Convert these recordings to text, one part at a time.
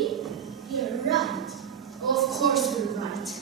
Maybe you're right. Of course you're right.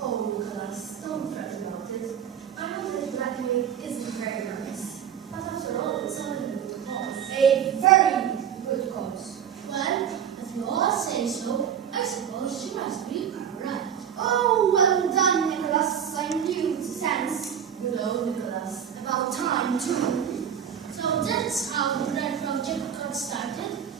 Oh, Nicholas, don't fret about it. I know that blackmail isn't very nice. But after all, it's only a good cause. A very good cause. Well, if you all say so, I suppose you must be right. Oh, well done, Nicholas. I knew the sense. Good old Nicholas. About time, too. So that's how the Red Project got started.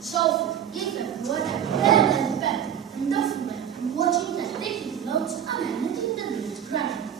So if everyone had pen and pen and document and watching and taking notes and anything that needs granted.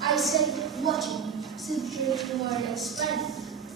I say watching, since the word expand,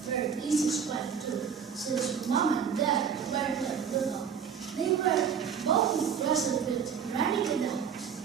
very easy spread too, since Mom and Dad were little. They were both trusted with running in the house,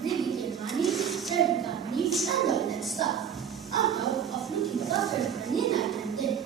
bringing in money, serving up needs and all that stuff, on top of looking after Granny night and day.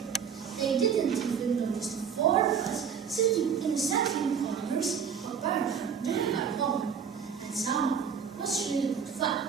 They didn't even notice the four of us sitting in separate corners of Bernard doing our homework, and some was really good fun.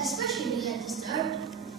Especially at the start,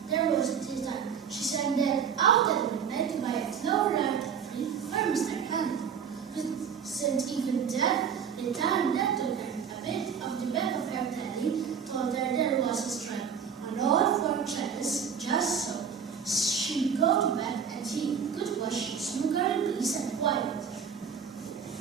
there was this time she sang that out at midnight to buy a flower light free for Mr. Hanley. But since even then, the time that took her a bit of the back of her telly told her there was a strike on all four channels, just so she'd go to bed and she could watch snooker in peace and quiet.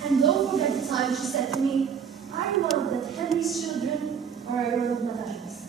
And don't forget the time she said to me, are you one of that Henry's children, or are you one of Natasha's?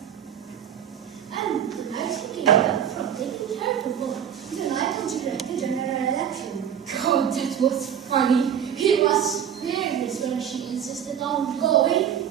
And the night he came back from taking her to vote, the night of the general election. God, it was funny. He was furious when she insisted on going.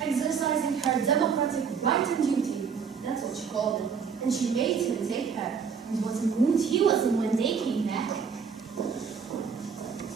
Exercising her democratic right and duty, that's what she called it. And she made him take her. And what a mood he was in when they came back.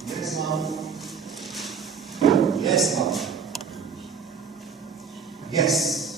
Yes, Mom. Yes, Mom. Yes.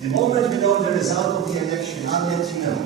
The moment we know the result of the election, I'll let you know.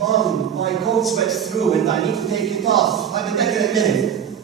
Mom, my coat's wet through and I need to take it off. I'll be back in a minute.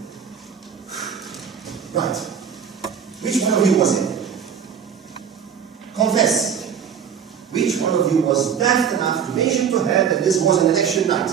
Right. Which one of you was it? Confess. Which one of you was daft enough to mention to her that this was an election night?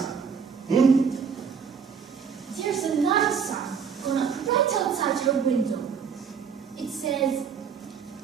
There's a nice sign going up right outside your window. It says,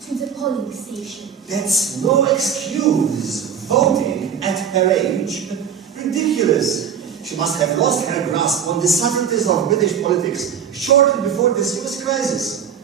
to the polling station. That's no excuse. Voting at her age? Ridiculous. She must have lost her grasp on the subtleties of British politics shortly before the Suez crisis.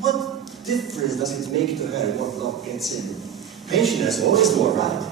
What difference does it make to her what luck gets in? Pensioners always do all right.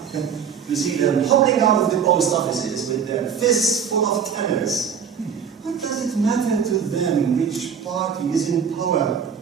You see them hobbling out of the post offices with their fists full of tanners. What does it matter to them which party is in power?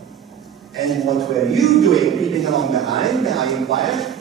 And what were you doing creeping along behind, may I inquire?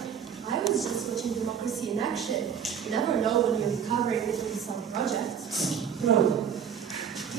I was just watching democracy in action. You never know when you're recovering between some projects. No.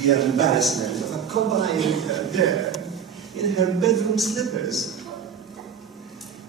The embarrassment of accompanying her there in her bedroom slippers.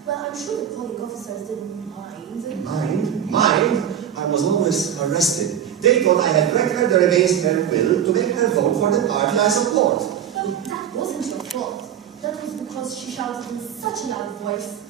Well, I'm sure the polling officers didn't mind. Mind? I was always arrested. They thought I had wrecked her against her will to make her vote for the party I support. Well, that wasn't your fault. That was because she shouted in such a loud voice.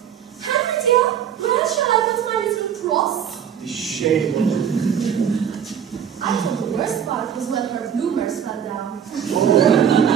Henry dear, where shall I put my little cross? The shame of it. I thought the worst part was when her bloomers fell down. Oh,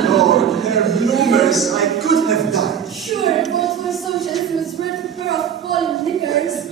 Lord, her bloomers, I could have died. Sure, vote for socialism was worth a pair of falling knickers.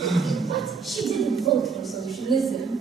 But she didn't vote for socialism.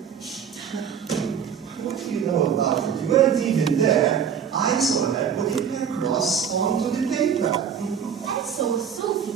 What do you know about it? You weren't even there. I saw her putting her cross onto the paper. And so was Sophie.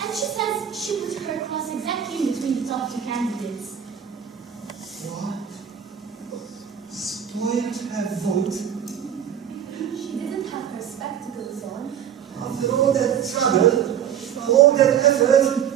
And she says she put her cross exactly in between the top two candidates. What? Spoiled her vote? She didn't have her spectacles on. After all that trouble, all that effort,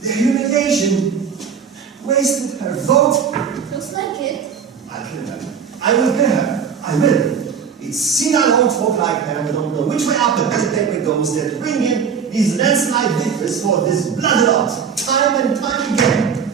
the humiliation, wasted her vote. Looks like it. I'll kill her. I will kill her. I will. It's senile old folk like her who don't know which way up the ballot paper goes that bring in these landslide victories for this blood lot, time and time again.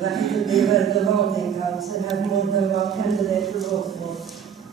Lucky to be where the voting counts and have more than one candidate to vote for.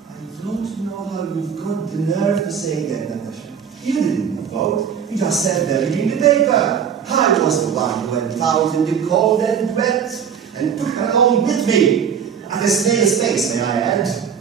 I don't know how you've got the nerve to say that, Natasha. You didn't vote. You just sat there reading the paper. I was the one who went out in the cold and wet and took her along with me. At a snail's pace, may I add.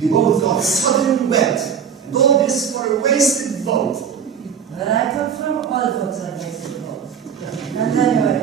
We both got sudden wet. And all this for a wasted vote. But I thought from all votes are wasted votes. And anyway,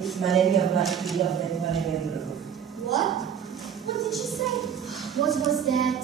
it's my name of black tea of that money in the roof. What? What did she say? What was that?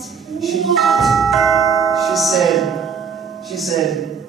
She said,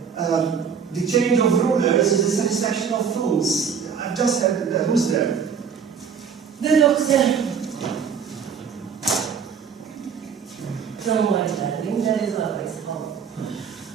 the change of rulers is the satisfaction of fools. I've just heard, who's there? The doctor. Don't worry, darling, there is always hope.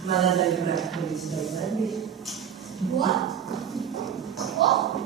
Malada Yurak police statement. What? What?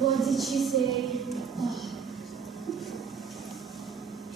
What did she say?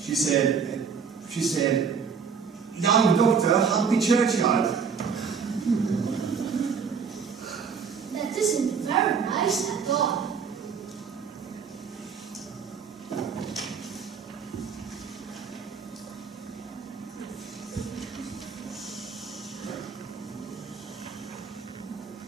She said, young doctor, happy churchyard. That isn't very nice at all.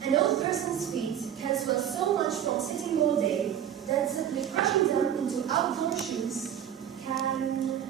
An old person's feet can swell so much from sitting all day that simply crushing them into outdoor shoes can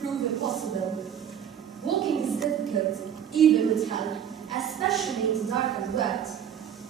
prove impossible. Walking is difficult, even with help, especially in the dark and wet.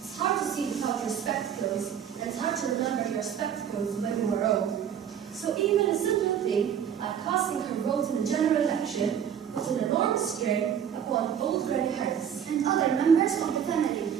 It's hard to see without your spectacles, and it's hard to remember your spectacles when you are old. So even a simple thing, like casting her vote in a general election, put an enormous strain upon old Granny Harris And other members of the family.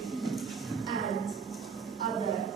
and other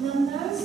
members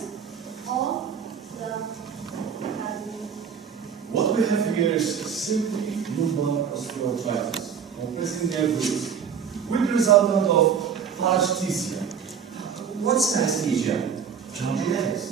of the family. What we have here is simply lumbar osteoarthritis, compressing nerve roots, with the resultant of paresthesia. What's anesthesia? Jumpy legs.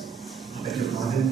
I beg your pardon?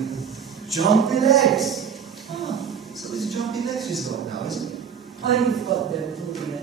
Jumpy legs! Ah, so it's jumpy legs she's got now, isn't it? Oh, you've got them too, dear.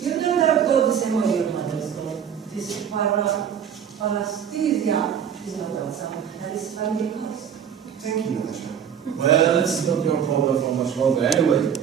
You don't have to go the same way your mother's gone. This paresthesia is not awesome, and it's family cause. Thank you, Natasha. Well, it's not your problem for much longer anyway.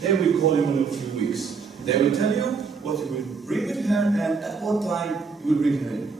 They will call you in a few weeks. They will tell you what you will bring with her and at what time you will bring her in.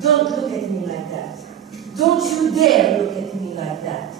Don't look at me like that. Don't you dare look at me like that.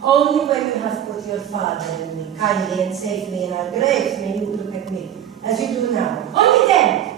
Only when you have put your father and me kindly and safely in our graves may you look at me as you do now. Only then!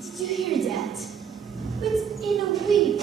Did you hear that? Within a week.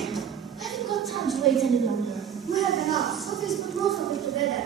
I haven't got time to wait any longer. We have enough. Sophie's put most of it together.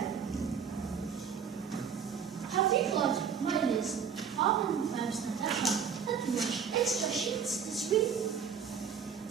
Have you got my list? How many times Natasha had to wash extra sheets this week?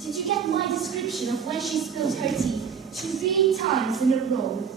Did you get my description of when she spilled her tea 3 times in a row?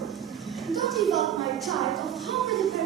Don't leave out my chart of how many per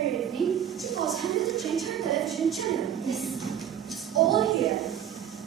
evening she was handed to change her television channel. Yes, it's all here,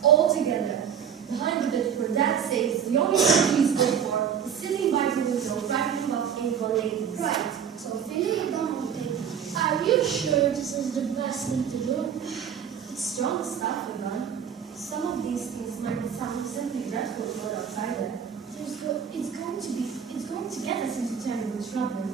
all together. Behind the bit for that sake, the only thing he's good for is sitting by the window, writing about able ladies. Right. So Philly, you don't want to take it. Are you sure this is the best thing to do? It's strong stuff, Ivan. Some of these things might sound simply dreadful to an outsider. It's going to get us into terrible trouble.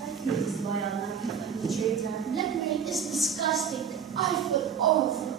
I feel this by our lucky family traitor. Blackmail is disgusting. I feel awful.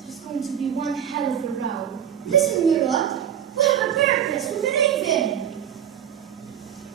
There's going to be one hell of a row. Listen, Mirot. We have a purpose. We believe in.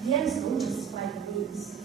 The ends don't justify the means.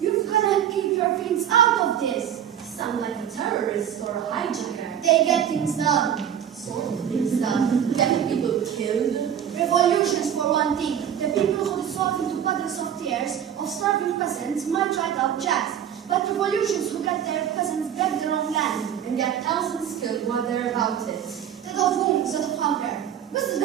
You've got to keep your things out of this. Sound like a terrorist or a hijacker. They get things done. Sort of things done. Getting people killed. Revolutions for one thing. The people who dissolve into puddles of tears of starving peasants might write out checks. But revolutions who get their peasants back their own land And get thousands killed while they're about it. instead of wounds and of hunger. What's the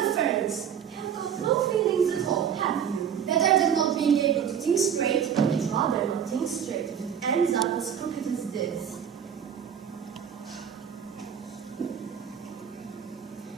difference? Have got no feelings at all, have you? Better than not being able to think straight. I'd rather not think straight if it ends up as crooked as this.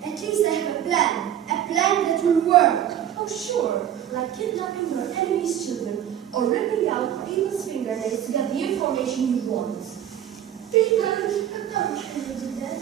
At least I have a plan that will work. Oh sure, like kidnapping your enemy's children or ripping out people's fingernails to get the information you want. People, I don't do that.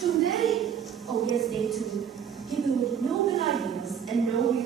Do they? Oh yes, they do. People with noble ideas and no real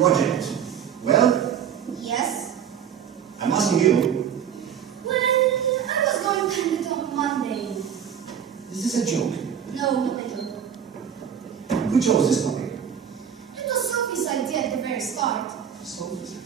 project. Well, Yes? I'm asking you, Well, I was going to end it on Monday. is this a joke? No, not a joke. Who chose this topic? It was Sophie's idea at the very start. Sophie's.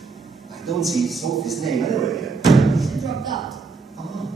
I don't see Sophie's name anywhere here. She dropped out. Ah.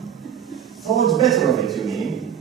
Thought better of it, you mean?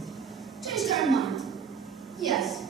Changed her mind. Yes.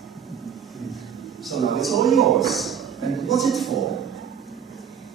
So now it's all yours. And what's it for?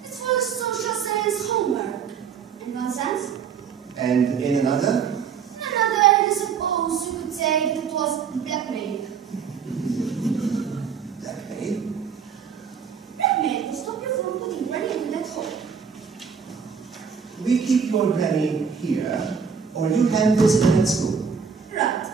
It's for social science homework. In one sense. And in another? In another, I suppose you could say that it was blackmail. Blackmail? Blackmail to stop you from putting Granny in that hole. We keep your granny here, or you hand this in at school. Right.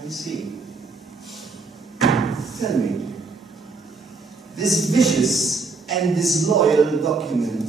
I see. Tell me, this vicious and disloyal document,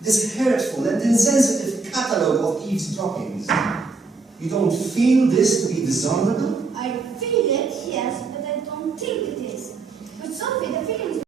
this hurtful and insensitive catalogue of eavesdroppings, you don't feel this to be dishonorable? I feel it, yes, but I don't think it is. With Sophie, the feelings